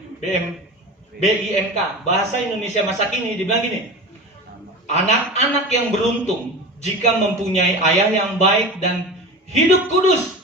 BIMK, bahasa Indonesia masa kini dibilang gini, anak-anak yang beruntung jika mempunyai ayah yang baik dan hidup kudus.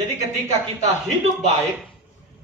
Jadi ketika kita hidup baik,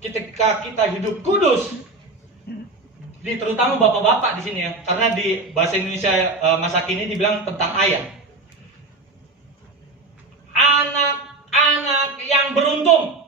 ketika kita hidup kudus, terutama bapak-bapak di sini ya, karena di bahasa Indonesia masa kini dibilang tentang ayah. Anak-anak yang beruntung,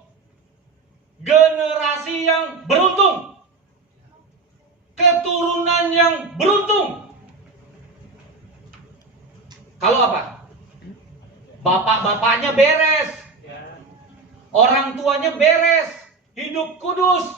generasi yang beruntung, keturunan yang beruntung. Kalau apa? Bapak-bapaknya beres, orang tuanya beres, hidup kudus.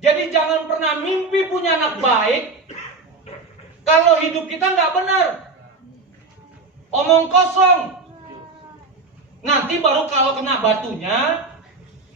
Jadi jangan pernah mimpi punya anak baik kalau hidup kita nggak benar. Omong kosong. Nanti baru kalau kena batunya,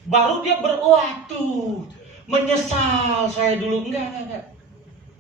baru dia waduh, menyesal saya dulu. Enggak.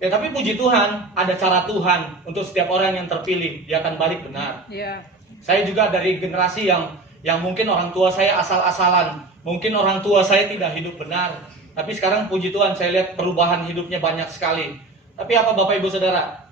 Ya tapi puji Tuhan, ada cara Tuhan untuk setiap orang yang terpilih, dia akan balik benar. Iya. Saya juga dari generasi yang mungkin orang tua saya asal-asalan, mungkin orang tua saya tidak hidup benar. Tapi sekarang puji Tuhan saya lihat perubahan hidupnya banyak sekali. Tapi apa Bapak Ibu Saudara?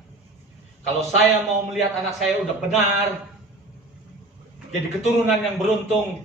Kalau saya mau melihat anak saya udah benar, jadi keturunan yang beruntung.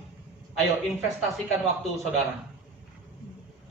Ayo investasikan waktu saudara.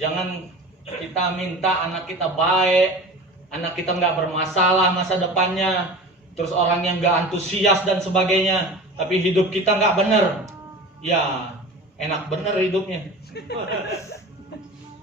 Jangan kita minta anak kita baik, anak kita nggak bermasalah masa depannya, terus orang yang nggak antusias dan sebagainya, tapi hidup kita nggak bener. Ya enak bener hidupnya.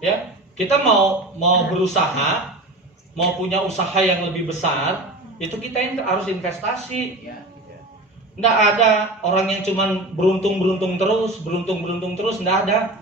Ya, kita mau berusaha, mau punya usaha yang lebih besar, itu kita harus investasi. Nggak ada orang yang cuman beruntung terus, nggak ada.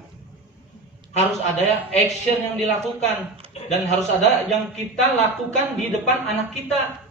Harus ada action yang dilakukan, dan harus ada yang kita lakukan di depan anak kita.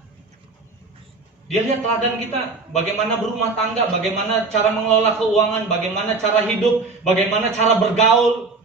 Dia lihat teladan kita, bagaimana berumah tangga, bagaimana cara mengelola keuangan, bagaimana cara hidup, bagaimana cara bergaul.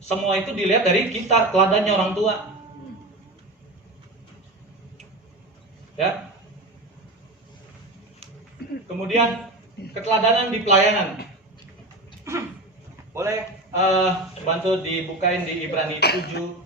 Semua itu dilihat dari kita, teladannya orang tua. Ya. Kemudian keteladanan di pelayanan. Boleh bantu dibukain di Ibrani 13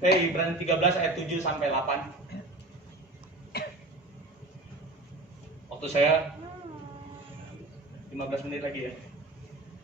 ayat 7 sampai 8. Waktu saya 15 menit lagi ya.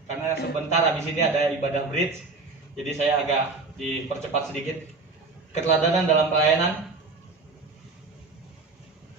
Karena sebentar habis ini ada ibadah bridge. Jadi saya agak dipercepat sedikit. Keteladanan dalam pelayanan.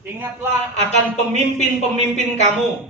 Ingatlah akan pemimpin-pemimpin kamu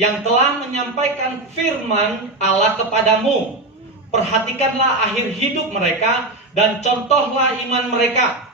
yang telah menyampaikan firman Allah kepadamu. Perhatikanlah akhir hidup mereka dan contohlah iman mereka.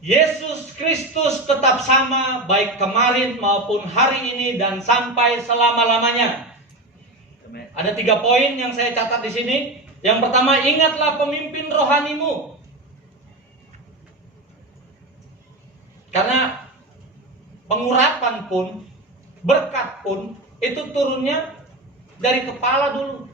Yesus Kristus tetap sama baik kemarin maupun hari ini dan sampai selama-lamanya. Ada 3 poin yang saya catat di sini. Yang pertama, ingatlah pemimpin rohanimu. Karena pengurapan pun, berkat pun, itu turunnya dari kepala dulu.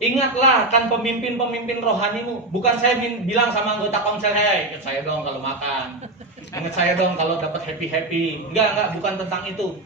Ingatlah akan pemimpin-pemimpin rohanimu. Bukan saya bilang sama anggota komsel saya, ingat saya dong kalau makan, ingat saya dong kalau dapat happy-happy. Enggak, bukan tentang itu.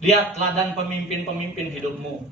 Lihat teladan pemimpin-pemimpin hidupmu,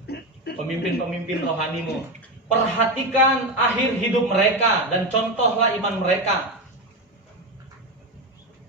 pemimpin-pemimpin rohanimu. Perhatikan akhir hidup mereka dan contohlah iman mereka.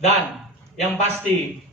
Dan yang pasti,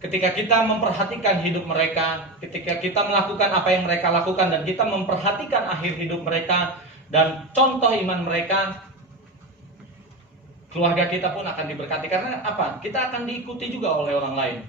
ketika kita memperhatikan hidup mereka, ketika kita melakukan apa yang mereka lakukan dan kita memperhatikan akhir hidup mereka dan contoh iman mereka, keluarga kita pun akan diberkati. Karena apa? Kita akan diikuti juga oleh orang lain.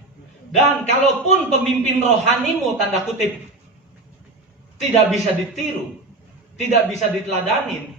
Dan kalaupun pemimpin rohanimu, tanda kutip, tidak bisa ditiru, tidak bisa diteladanin,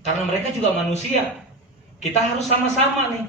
karena mereka juga manusia, kita harus sama-sama nih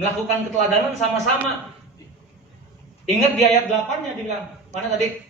melakukan keteladanan sama-sama. Ingat di ayat 8-nya dibilang, mana tadi?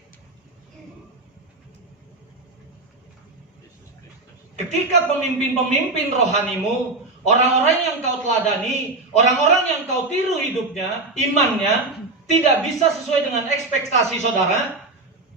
Ketika pemimpin-pemimpin rohanimu, orang-orang yang kau teladani, orang-orang yang kau tiru hidupnya, imannya, tidak bisa sesuai dengan ekspektasi saudara,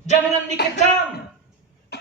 jangan dikecam,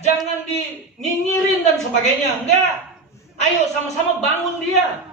jangan dinyinyirin dan sebagainya. Enggak, ayo sama-sama bangun dia.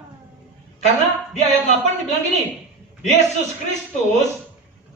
Karena di ayat 8 dibilang gini, Yesus Kristus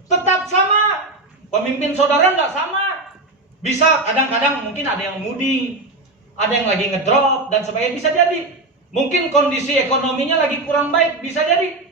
tetap sama, pemimpin saudara nggak sama. Bisa kadang-kadang mungkin ada yang mudi, ada yang lagi ngedrop dan sebagainya, bisa jadi. Mungkin kondisi ekonominya lagi kurang baik, bisa jadi.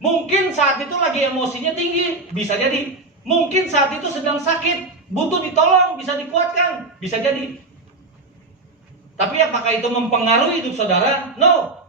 Mungkin saat itu lagi emosinya tinggi, bisa jadi. Mungkin saat itu sedang sakit, butuh ditolong, bisa dikuatkan, bisa jadi. Tapi apakah itu mempengaruhi hidup saudara? No.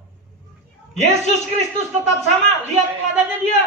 Yesus Kristus tetap sama, lihat teladannya dia.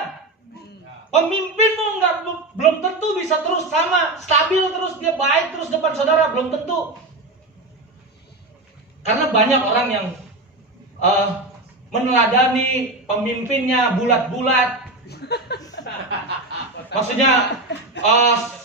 Pemimpinmu belum tentu bisa terus sama, stabil terus, dia baik terus depan saudara, belum tentu. Karena banyak orang yang meneladani pemimpinnya bulat-bulat, maksudnya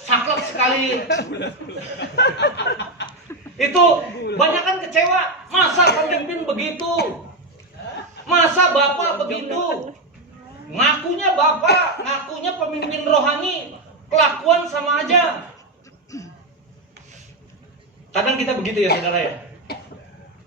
saklek sekali. Itu banyak kan kecewa, masa pemimpin begitu, masa bapak begitu. Ngakunya bapak, ngakunya pemimpin rohani, kelakuan sama aja. Kadang kita begitu ya saudara ya.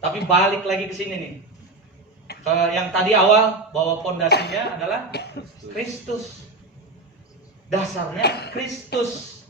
Tapi balik lagi ke sini nih, ke yang tadi awal, bahwa fondasinya adalah Kristus, dasarnya Kristus.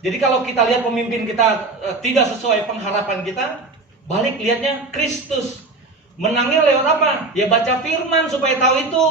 Jadi kalau kita lihat pemimpin kita tidak sesuai pengharapan kita, balik lihatnya Kristus. Menangnya lewat apa? Ya baca firman supaya tahu itu.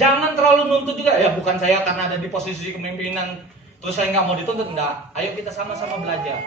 Jangan terlalu nuntut juga. Ya bukan saya karena ada di posisi kepemimpinan terus saya nggak mau dituntut, enggak. Ayo kita sama-sama belajar.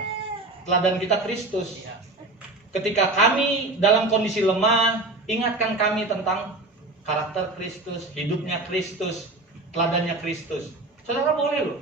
Teladan kita Kristus. Ketika kami dalam kondisi lemah, ingatkan kami tentang karakter Kristus, hidupnya Kristus, teladannya Kristus. Saudara boleh loh.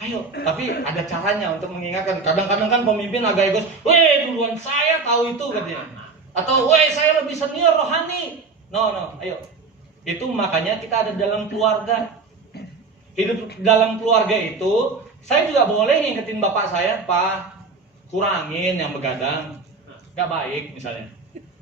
Ayo, tapi ada caranya untuk mengingatkan. Kadang-kadang kan pemimpin agak egois. Weh, duluan saya tahu itu katanya. Atau, weh, saya lebih senior rohani. No, ayo. Itu makanya kita ada dalam keluarga. Hidup dalam keluarga itu, saya juga boleh ngingetin bapak saya, Pak, kurangin yang begadang. Gak baik misalnya.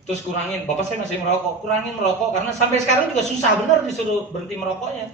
Terus kurangin, bapak saya masih merokok. Kurangin merokok, karena sampai sekarang juga susah bener disuruh berhenti merokoknya.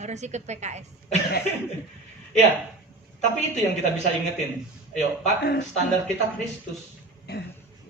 Harus ikut PKS. Ya, tapi itu yang kita bisa ingetin. Ayo, Pak, standar kita Kristus.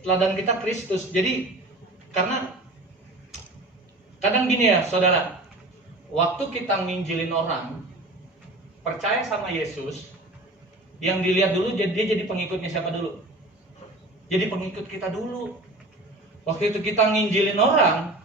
Teladan kita Kristus. Jadi, karena kadang gini ya, saudara. Waktu kita nginjilin orang, percaya sama Yesus, yang dilihat dulu, dia jadi pengikutnya siapa dulu? Jadi pengikut kita dulu. Waktu itu kita nginjilin orang,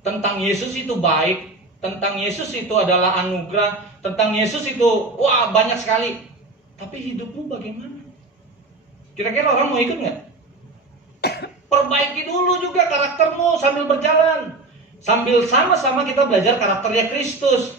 tentang Yesus itu baik, tentang Yesus itu adalah anugerah, tentang Yesus itu, wah banyak sekali. Tapi hidupmu bagaimana? Kira-kira orang mau ikut nggak? Perbaiki dulu juga karaktermu sambil berjalan. Sambil sama-sama kita belajar karakternya Kristus.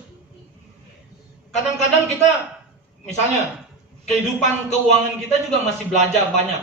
Kadang-kadang kita, misalnya, kehidupan keuangan kita juga masih belajar banyak.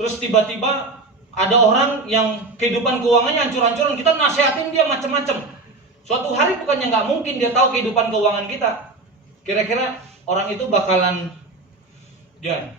Terus tiba-tiba ada orang yang kehidupan keuangannya hancur-hancuran, kita nasihatin dia macam-macam. Suatu hari bukannya nggak mungkin dia tahu kehidupan keuangan kita. Kira-kira orang itu bakalan dia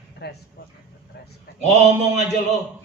ngomong aja loh.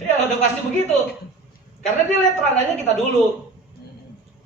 Ya udah pasti begitu. Karena dia lihat teladannya kita dulu.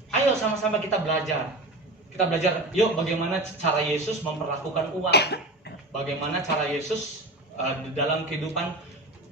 Ayo sama-sama kita belajar. Kita belajar, yuk bagaimana cara Yesus memperlakukan uang. Bagaimana cara Yesus dalam kehidupan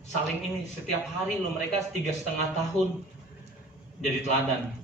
saling ini setiap hari loh, mereka 3,5 tahun jadi teladan.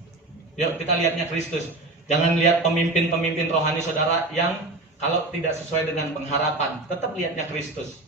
Yuk kita lihatnya Kristus. Jangan lihat pemimpin-pemimpin rohani saudara yang kalau tidak sesuai dengan pengharapan. Tetap lihatnya Kristus.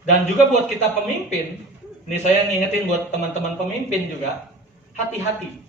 Dan juga buat kita pemimpin, ini saya ngingetin buat teman-teman pemimpin juga, hati-hati.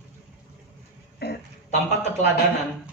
Tanpa keteladanan,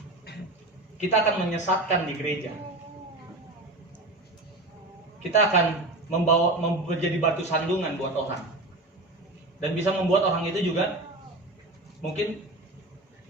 kita akan menyesatkan di gereja. Kita akan menjadi batu sandungan buat orang. Dan bisa membuat orang itu juga mungkin,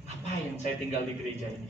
ngapain saya tinggal di gereja ini?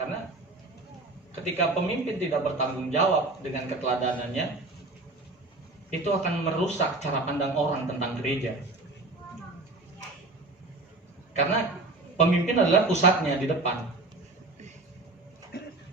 Karena ketika pemimpin tidak bertanggung jawab dengan keteladanannya, itu akan merusak cara pandang orang tentang gereja. Karena pemimpin adalah pusatnya di depan.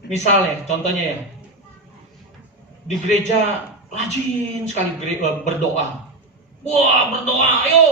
Misalnya, contohnya ya, di gereja rajin sekali berdoa. Wah, berdoa, ayo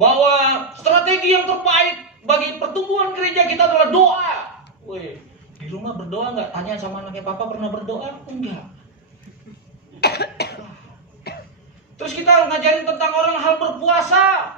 bahwa strategi yang terbaik bagi pertumbuhan gereja kita adalah doa. Wih, di rumah berdoa nggak? Tanya sama anaknya, papa pernah berdoa? Enggak. Terus kita ngajarin tentang orang hal berpuasa.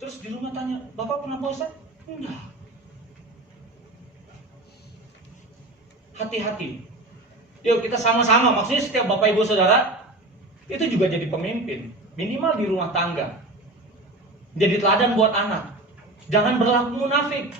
Terus di rumah tanya, bapak pernah puasa? Enggak. Hati-hati. Yuk kita sama-sama, maksudnya setiap bapak ibu saudara itu juga jadi pemimpin. Minimal di rumah tangga. Jadi teladan buat anak. Jangan berlaku munafik.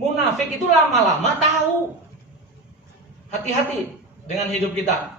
Munafik itu lama-lama tahu. Hati-hati dengan hidup kita.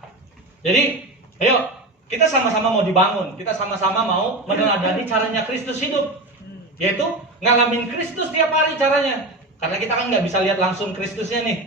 Jadi, ayo kita sama-sama mau dibangun. Kita sama-sama mau meneladani caranya Kristus hidup. Yaitu ngalamin Kristus tiap hari caranya. Karena kita kan nggak bisa lihat langsung Kristusnya nih.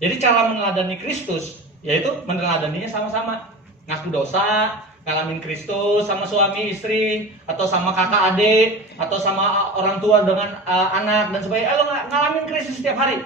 Jadi cara meneladani Kristus, yaitu meneladaninya sama-sama. Ngaku dosa, ngalamin Kristus sama suami istri, atau sama kakak adik, atau sama orang tua dengan anak dan sebagainya. Lo ngalamin Kristus setiap hari.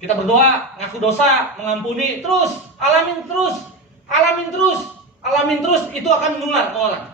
Kita berdoa, ngaku dosa, mengampuni, terus alamin terus, itu akan menular ke orang.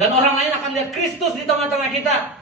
Dan orang lain akan lihat Kristus di tengah-tengah kita.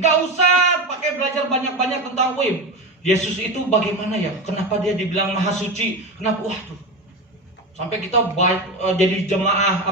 Nggak usah pakai belajar banyak-banyak tentang Yesus itu bagaimana ya? Kenapa dia dibilang maha suci? Kenapa? Waduh. Sampai kita jadi jemaah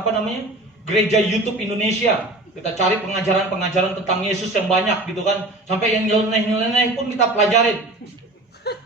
gereja YouTube Indonesia. Kita cari pengajaran-pengajaran tentang Yesus yang banyak gitu kan. Sampai yang nyeleneh pun kita pelajarin.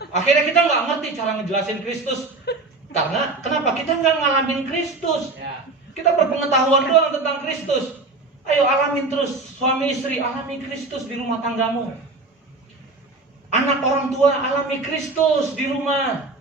Akhirnya kita nggak ngerti cara ngejelasin Kristus. Karena kenapa? Kita nggak ngalamin Kristus. Kita berpengetahuan doang tentang Kristus. Ayo alamin terus, suami istri alami Kristus di rumah tanggamu. Anak orang tua alami Kristus di rumah.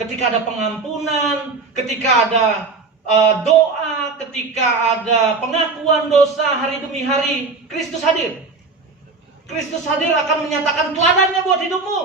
Ketika ada pengampunan, ketika ada doa, ketika ada pengakuan dosa hari demi hari, Kristus hadir. Kristus hadir akan menyatakan teladannya buat hidupmu.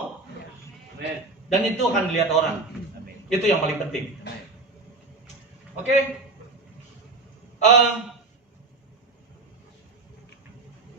Dan itu akan dilihat orang. Itu yang paling penting. Oke.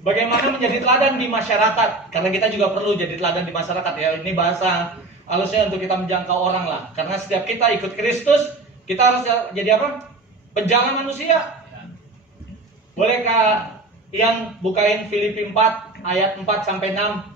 Bagaimana menjadi teladan di masyarakat? Karena kita juga perlu jadi teladan di masyarakat ya. Ini bahasa halusnya untuk kita menjangkau orang lah. Karena setiap kita ikut Kristus, kita harus jadi apa? Penjala manusia. Bolehkah yang bukain Filipi 4 ayat 4 sampai 6?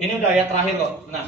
Ini udah ayat terakhir kok. Nah,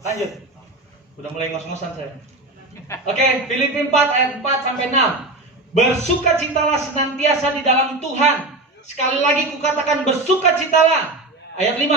lanjut. Udah mulai ngos-ngosan saya. Oke, Filipi 4 ayat 4 sampai 6. Bersukacitalah senantiasa di dalam Tuhan. Sekali lagi kukatakan bersukacitalah. Ayat 5.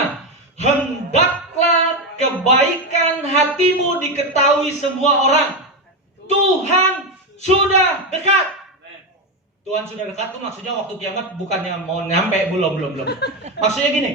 Hendaklah kebaikan hatimu diketahui semua orang. Tuhan sudah dekat. Tuhan sudah dekat tuh maksudnya waktu kiamat bukannya mau nyampe, belum. Maksudnya gini,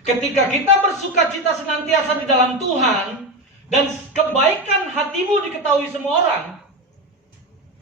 ketika kita bersukacita senantiasa di dalam Tuhan dan kebaikan hatimu diketahui semua orang,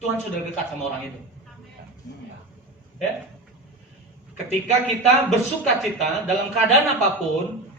Tuhan sudah dekat sama orang itu. Ya? Ketika kita bersukacita dalam keadaan apapun,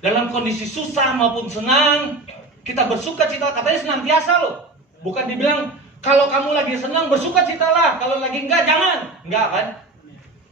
dalam kondisi susah maupun senang, kita bersukacita, katanya senantiasa loh. Bukan dibilang kalau kamu lagi senang bersukacitalah, kalau lagi enggak jangan. Enggak kan?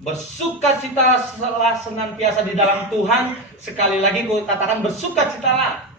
Bersukacitalah senantiasa di dalam Tuhan. Sekali lagi aku katakan bersukacitalah.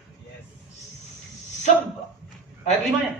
Ayat 5-nya.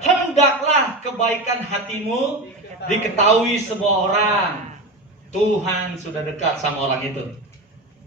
Hendaklah kebaikan hatimu diketahui semua orang. Tuhan sudah dekat sama orang itu.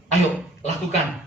Ayo, lakukan.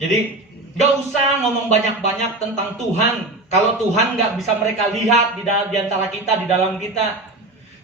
Jadi gak usah ngomong banyak-banyak tentang Tuhan kalau Tuhan gak bisa mereka lihat di antara kita, di dalam kita.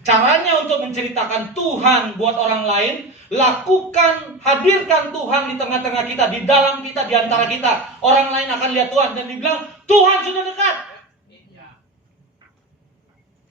Caranya untuk menceritakan Tuhan buat orang lain, lakukan, hadirkan Tuhan di tengah-tengah kita, di dalam kita, di antara kita. Orang lain akan lihat Tuhan dan dibilang, Tuhan sudah dekat.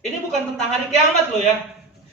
Ini bukan tentang hari kiamat loh ya.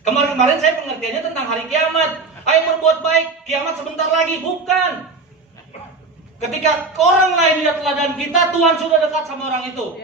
Kemarin saya pengertiannya tentang hari kiamat. Ayo berbuat baik, kiamat sebentar lagi. Bukan. Ketika orang lain lihat teladan kita, Tuhan sudah dekat sama orang itu.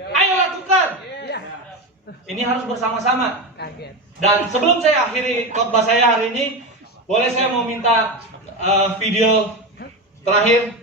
Ayo lakukan. Ini harus bersama-sama. Dan sebelum saya akhiri khotbah saya hari ini, boleh saya mau minta video terakhir.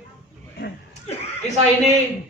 Kisah ini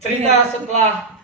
cerita setelah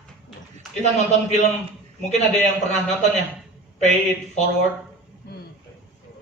kita nonton film. Mungkin ada yang pernah nonton ya, Pay It Forward.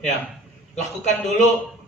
Ya, lakukan dulu.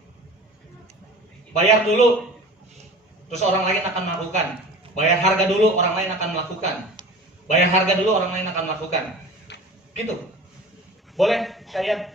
Bayar dulu, terus orang lain akan melakukan. Bayar harga dulu, orang lain akan melakukan. Bayar harga dulu, orang lain akan melakukan. Gitu. Boleh saya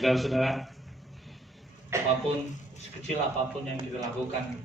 Saudara-saudara, apapun, sekecil apapun yang kita lakukan,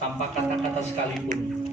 tanpa kata-kata sekalipun,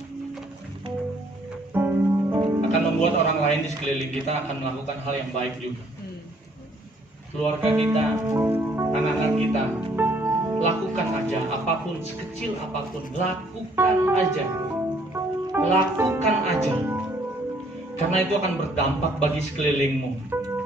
akan membuat orang lain di sekeliling kita akan melakukan hal yang baik juga. Keluarga kita, anak-anak kita, lakukan aja apapun, sekecil apapun, lakukan aja. Lakukan aja. Karena itu akan berdampak bagi sekelilingmu,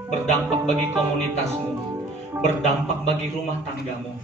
berdampak bagi komunitasmu, berdampak bagi rumah tanggamu.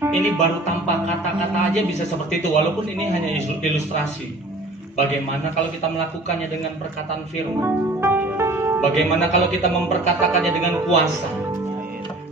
Ini baru tanpa kata-kata aja bisa seperti itu, walaupun ini hanya ilustrasi. Bagaimana kalau kita melakukannya dengan perkataan firman? Bagaimana kalau kita memperkatakannya dengan kuasa?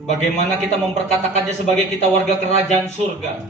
Bagaimana kita memperkatakannya sebagai kita warga kerajaan surga?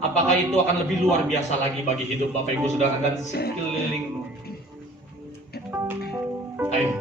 Apakah itu akan lebih luar biasa lagi bagi hidup Bapak Ibu Saudara dan sekelilingmu? Ayo,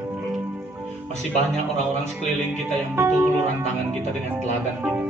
masih banyak orang-orang sekeliling kita yang butuh uluran tangan kita dengan teladan kita.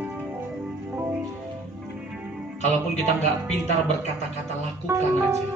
Kalaupun kita nggak pintar berkata-kata, lakukan aja.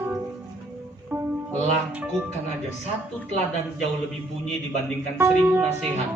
Lakukan aja. Satu teladan jauh lebih bunyi dibandingkan 1000 nasihat.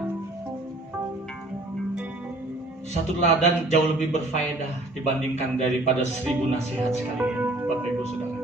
Satu teladan jauh lebih berfaedah dibandingkan daripada 1000 nasihat sekalian. Bapak Ibu Saudara,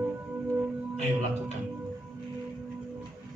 ayo lakukan.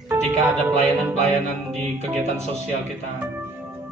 Ketika ada pelayanan-pelayanan di kegiatan sosial kita,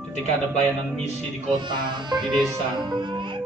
ketika ada pelayanan misi di kota, di desa,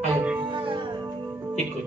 ayo ikut.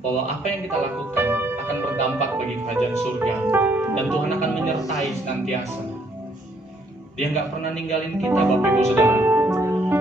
Bahwa apa yang kita lakukan akan berdampak bagi kerajaan surga, dan Tuhan akan menyertai senantiasa. Dia nggak pernah ninggalin kita, Bapak Ibu Saudara.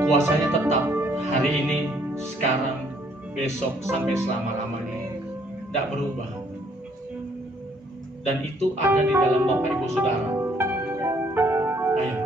Kuasanya tetap hari ini, sekarang, besok, sampai selama-lamanya, tidak berubah. Dan itu ada di dalam Bapak Ibu Saudara. Ayo.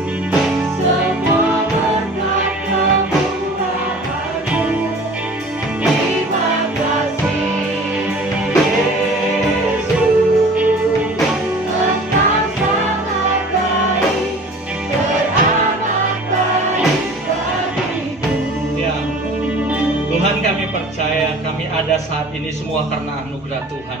Saat ini semua karena anugerah Tuhan.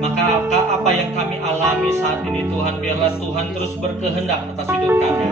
Maka apa yang kami alami saat ini, Tuhan, biarlah Tuhan terus berkehendak atas hidup kami.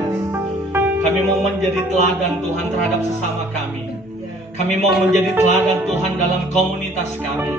Kami mau menjadi teladan Tuhan terhadap sesama kami. Kami mau menjadi teladan Tuhan dalam komunitas kami.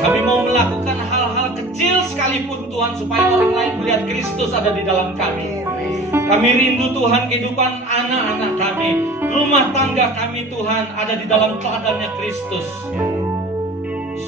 Kami mau melakukan hal-hal kecil sekalipun Tuhan, supaya orang lain melihat Kristus ada di dalam kami. Kami rindu Tuhan kehidupan anak-anak kami, rumah tangga kami Tuhan ada di dalam teladannya Kristus.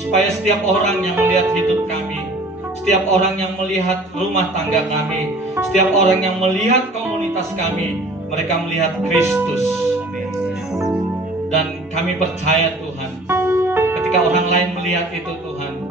Supaya setiap orang yang melihat hidup kami, setiap orang yang melihat rumah tangga kami, setiap orang yang melihat komunitas kami, mereka melihat Kristus. Dan kami percaya Tuhan, ketika orang lain melihat itu Tuhan,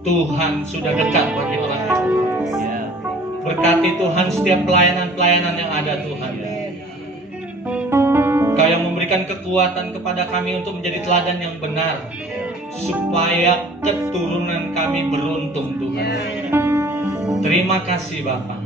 Tuhan sudah dekat bagi orang itu. Berkati Tuhan setiap pelayanan-pelayanan yang ada Tuhan. Kau yang memberikan kekuatan kepada kami untuk menjadi teladan yang benar, supaya keturunan kami beruntung Tuhan. Terima kasih Bapa.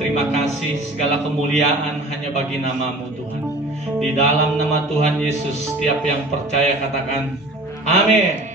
Terima kasih, segala kemuliaan hanya bagi nama-Mu Tuhan. Di dalam nama Tuhan Yesus, setiap yang percaya katakan amin.